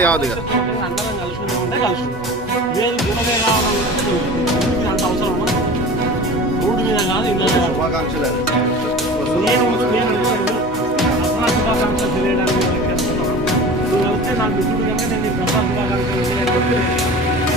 కాదు అందరం కలుసుకుంటూ ఉంటే కలుసుకుంటాం. లేదు గుణమే కావాలంటే అంత అవసరం రోడ్డు మీద కాదు ఇల్లు శుభాకాంక్షలు. నేను శుభాకాంక్షలు తెలియడానికి నువ్వు వస్తే నాకు మిత్రుడు కనుక నేను నీకు శుభాకాంక్షలు తెలియడానికి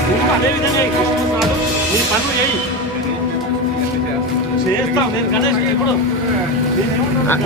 నువ్వు అదేవిధంగా కృష్ణున్నాడు నీ పనులు చేయి చేస్తాం. నేను గణేష్ ఇప్పుడు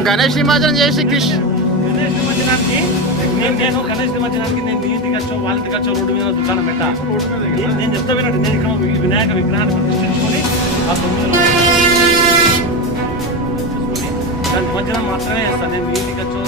గణేష్ నిమజ్జనం చేసి గణేష్ నిమజ్జనానికి నేను గణేష్ నిమజ్జనానికి నేను మీ ఇంటికి వచ్చావు వాళ్ళ ఇంటికి వచ్చావు రోడ్డు మీద దుకాణం పెట్టా. నేను చెప్తా వినండి. నేను ఇక్కడ వినాయక విగ్రహాన్ని ప్రతిష్ఠించుకొని ఆ 9 దాని నిమజ్జనం మాత్రమే చేస్తాను. నేను మీ ఇంటికి వచ్చావు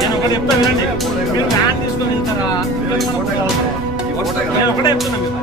నేను ఒకటి చెప్తా వినండి. మీరు వ్యాన్ తీసుకొని వెళ్తారా? నేను ఒకటే చెప్తున్నా మీరు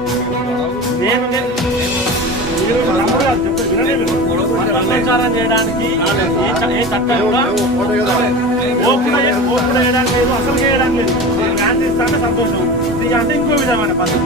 ప్రచారం చేయడానికి ఏ చట్టం కూడా ఓపెన్ చేయడానికి లేదు, అసలు చేయడానికి లేదు. వ్యాన్ తీస్తానంటే సంతోషం అంటే ఇంకో విధమైన పద్ధతి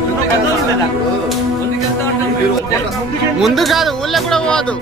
ముందు కాదు ఊళ్ళో కూడా పోదు.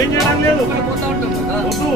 ఏం చేయడానికి లేదు, లేదు.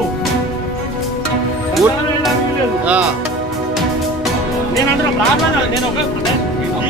నేను అంటున్నా ప్రార్థన నేను ఒక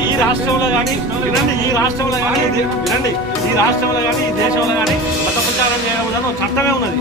ఈ రాష్ట్రంలో కానీ వినండి, ఈ రాష్ట్రంలో కానీ వినండి, ఈ రాష్ట్రంలో కానీ ఈ దేశంలో కానీ మత ప్రచారం చేయడం చట్టమే ఉన్నది.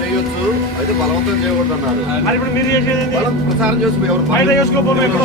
చేయొచ్చు అయితే బలవంతం చేయకూడదు అన్నారు. మరి ఇప్పుడు మీరు చేసేది ప్రచారం బయట చేసుకోబోదు. ఎక్కడో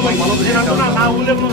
నా ఊళ్ళకు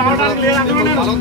రావడానికి లేదంటున్నాను.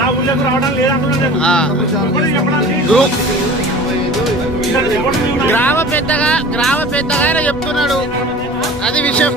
నా ఊళ్ళకు రావడానికి లేదంటున్నాను. గ్రామ పెద్దగా చెప్తున్నాడు. అది విషయం.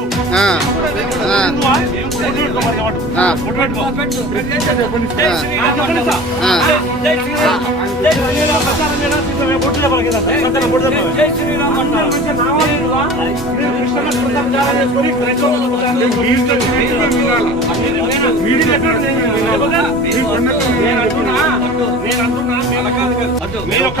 నేను ఒక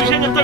విషయం చెప్తా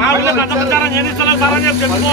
మా ఊళ్ళో పెద్ద ప్రచారం చేయిస్తా సార్ అని చెప్పి చెప్పుకో.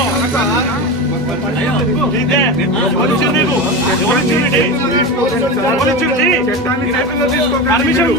పర్మిషన్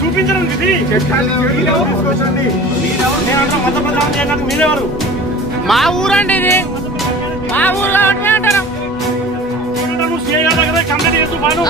చూపించడం మత ప్రచారం చేయడానికి మీరెవరు? మా ఊరండి ఇది, మా ఊర్లో అంటారు. నువ్వు సీఏ దగ్గర కంప్లైంట్ చేస్తూ బాను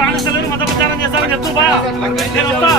రాణిస్తలేరు, మత ప్రచారం చేస్తారని చెప్తూ బా. నేను వస్తా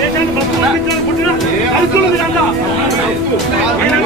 దేశాన్ని బ్రతుకు పుట్టిన అరుకులు మీరంతా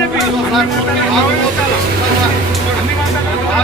చెప్పి అన్ని మాట్లాడుతున్నారు.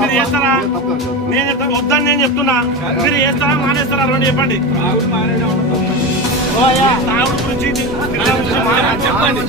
మీరు చేస్తారా? నేను చెప్తాను వద్దని నేను చెప్తున్నా. మీరు చేస్తారా మానేస్తారా? రెండు చెప్పండి. తాగుడు గురించి చెప్పండి.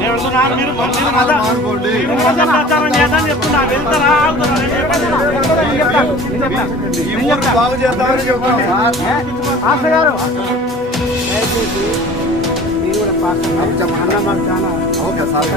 నేను అంటున్నాను మీరు మత ప్రచారం చేద్దామని చెప్తున్నా. వెళ్తారా? బాగు చేద్దామని చెప్పండి. ఓకే సార్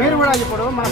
మీరు కూడా ఇప్పుడు మన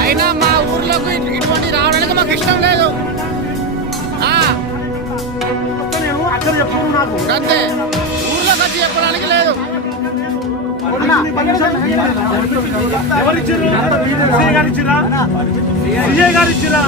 అయినా మా ఊర్లోకి ఇటువంటి రావడానికి మాకు ఇష్టం లేదు. అంతే ఊర్లోకి వచ్చి చెప్పడానికి లేదు. ఎవరిచ్చిర్రు? సిఐ గారు ఇచ్చిరా? సిఐ గారు ఇచ్చిరా?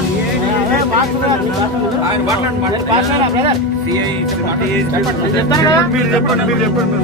మీరు చెప్పండి.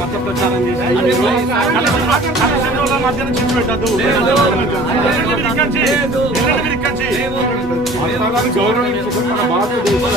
మత ప్రచారం చేసి మధ్యన చిచ్చు పెట్టద్దు. గౌరవించుకుని మన భారతదేశం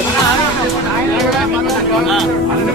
అన్ని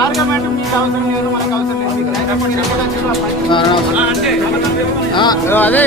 ఆర్గ్యుమెంట్ మీకు అవసరం లేదు, మనకు అవసరం లేదు. అదే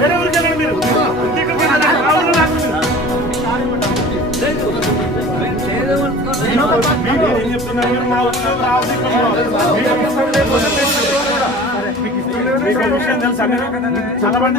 వేరే ఊరికి వెళ్ళండి మీరు. ఏం చెప్తున్నారు మీరు? మా ఊళ్ళో రావద్దు. మీకు విషయం తెలుసా? చాలా మంది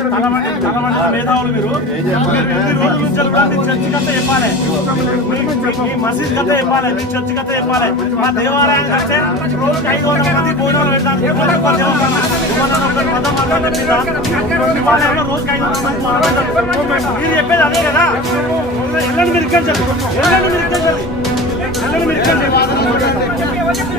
మేధావులు మీరు. ఎన్ని రోజుల నుంచి చర్చి కథ చెప్పాలి, మీ మసీద్ కథ చెప్పాలి, మీ చర్చి కథ చెప్పాలి. మా దేవాలయం కట్టే రోజుకి 500 మంది భోజనాలు పెట్టడానికి రోజుకి 500 మంది. మీరు చెప్పేది అదే కదా. వెళ్ళండి మీరు ఇక్కడ చెప్పండి. వెళ్ళండి మీరు ఇక్కడ చెప్పండి.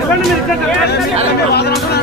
వెళ్ళండి మీరు ఇక్కడ వెళ్ళండి మీరు ఇక్కడ వెళ్ళండి.